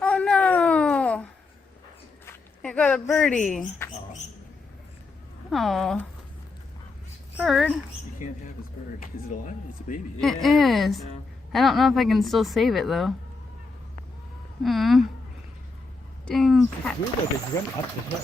Oh no! It got a birdie. Oh. Bird. You can't have this bird. Is it alive? It's a baby. It is. No. I don't know if I can still save it though. Ding cat. It's weird that they run up the hill.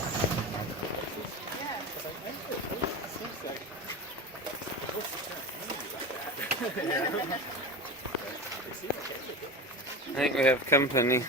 I think we have company.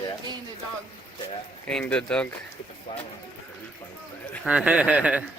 Yeah. Gained a dog. Yeah. Gained a dog. Put the flower on it. It's a refund.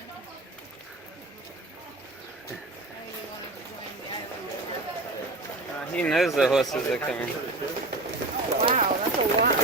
He knows the horses are coming. Wow, that's a lot.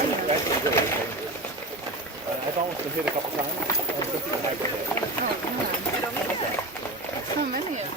I've almost been hit a couple times. So many of them.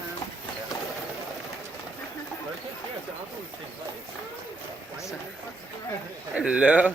Hello.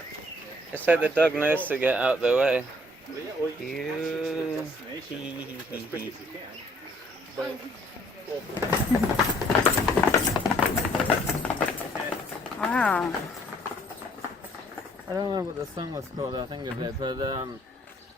It's like the dog knows to get out the way. You. Wow. I don't know what the song was called, I think of it, but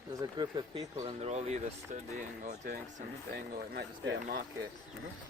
there's a group of people and they're all either studying or doing something, or it might just be a market.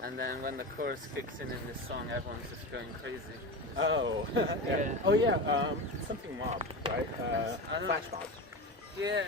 And then when the chorus kicks in this song, everyone's just going crazy. Oh, yeah. Oh yeah, something mob, right? Flash mob. Yeah.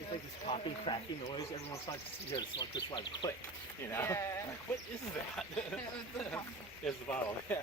It's like this popping, cracking noise. Everyone's like, like this like click, you know? Yeah. Like, what is that? It's the bottle. Yeah.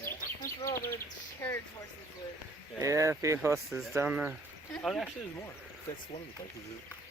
Yeah. That's where all the carriage horses live. Yeah, a few horses down there. Oh, and actually, there's more. That's one of the places.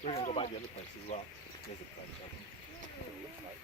We're gonna go by the other place as well. There's a place of them. What it looks like.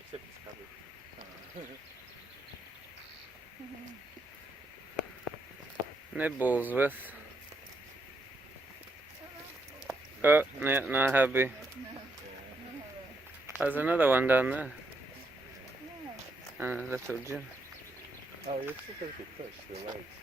Except it's covered. Nibbles with. Oh, yeah, not happy. There's another one down there. And a little gym. Oh, you're supposed to push their legs.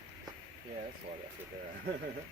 Yeah, that's a lot of effort there.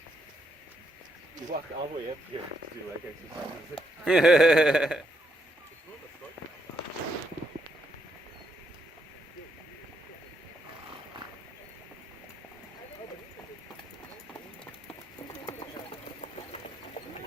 You walk all the way up here to do leg exercises.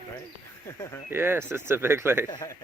Right? Yes, it's a big lake. Yeah.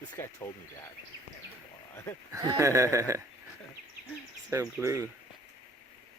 This guy told me that. So blue.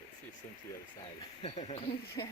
Let's see, swim to the other side. Yeah.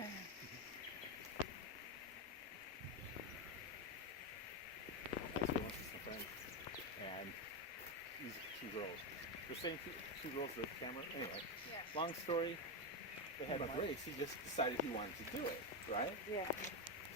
And these two girls. The same two girls with the camera. Anyway, long story. They had a race. He just decided he wanted to do it, right? Yeah.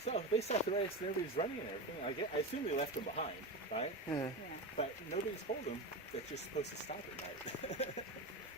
So they stopped the race and everybody's running and everything. I assume they left him behind, right? Yeah. But nobody's told him that you're supposed to stop at night.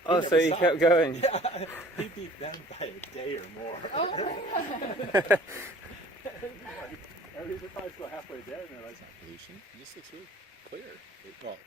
Oh, so you kept going? Yeah. He'd be done by a day or more. Oh my God. Everybody would probably go halfway there and they're like, it's not pollution. It just looks really clear. Well,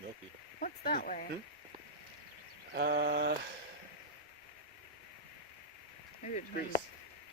milky. What's that way? Maybe it Greece. turns.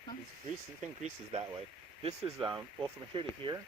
Huh? Greece. I think Greece is that way. This is, well, from here to here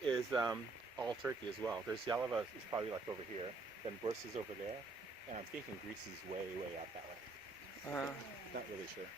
is all Turkey as well. There's Yalova is probably like over here. Then Burs is over there. And I'm thinking Greece is way, way out that way. Not really sure.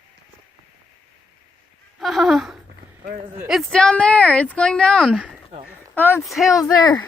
Oh, Where is it? it's down there. It's going down. Oh. Oh, its tail's there.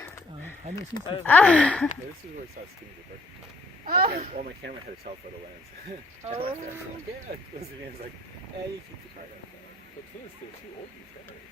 I know she's Ah. this is where it starts getting the bird. Oh. Well, my camera had a telephoto lens. Oh. And my friend's like, yeah, it was like, yeah, you keep the card like that. But the thing is, they're too old, these ferries.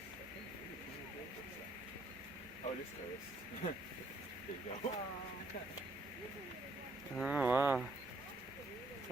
Oh, it is tourist. There you go. Oh, wow.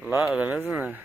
A lot of them, isn't there?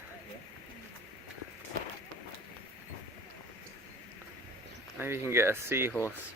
Maybe you can get a seahorse.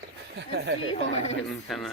Can kind of.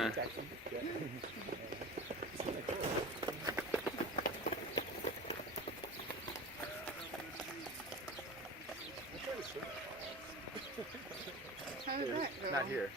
How did that go? Not here.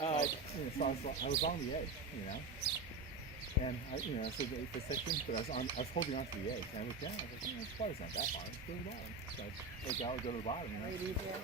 I was on the edge, you know. And so the section, but I was holding on to the edge, and I looked down. I was like, this water's not that far. Let's go to the bottom. So I looked out, go to the bottom. Right easier.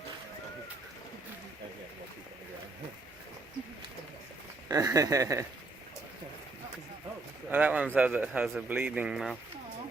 Oh, that one has a bleeding mouth. Aw.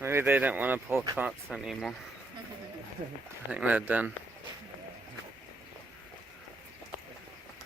Maybe they don't want to pull carts anymore. I think they're done.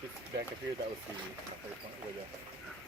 Just back up here, that was the first one where the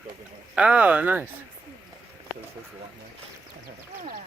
building was. Oh, nice. So this was the long one. Yeah.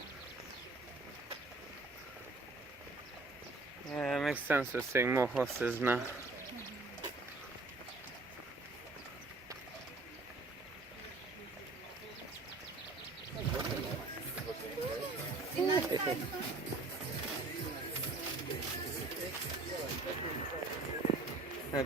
Yeah, it makes sense we're seeing more horses now.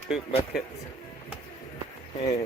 Poop buckets. Yeah.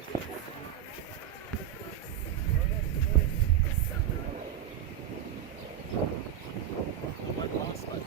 One lost by 9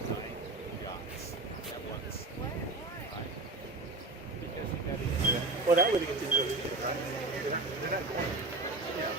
yachts at once. Why? Because you gotta well, that way they get to do it, right? They're not going. Yeah,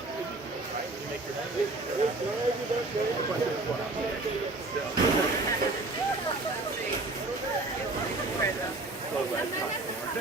right? You make your own. Slow ride cost more.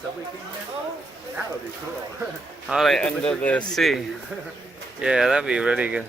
Subway thing here? That would be cool. Oh, like under the sea. Yeah, that'd be really good.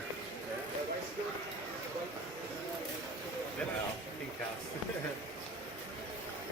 Pink house.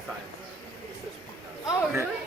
Fine. Oh, really?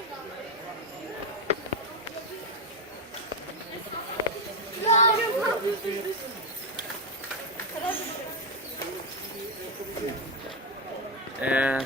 Yeah,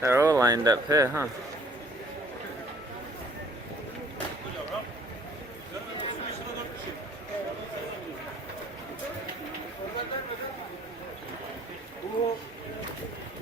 they're all lined up here, huh?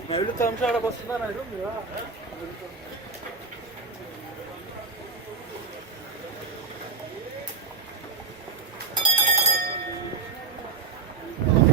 Mevlüt amca arabasından ayrılmıyor ha.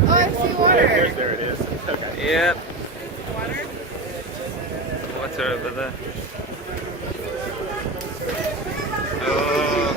Oh, I see water. There it is. Okay. Yep, Water? water over there. Oh,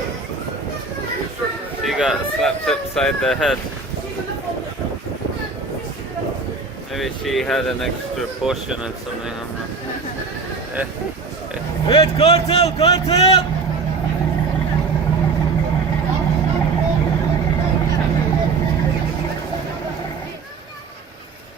she got slapped upside the head. Maybe she had an extra portion of something. I'm not. Evet kartal kartal.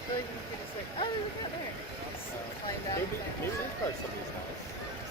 So you can just like, oh, look out there. Just climb down. Maybe that's probably somebody's house.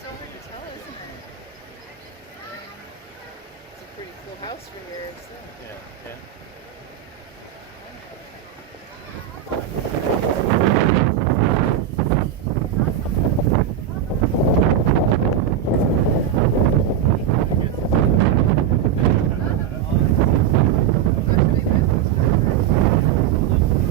So hard to tell, isn't it? It's a pretty cool house for here, so. Yeah, yeah.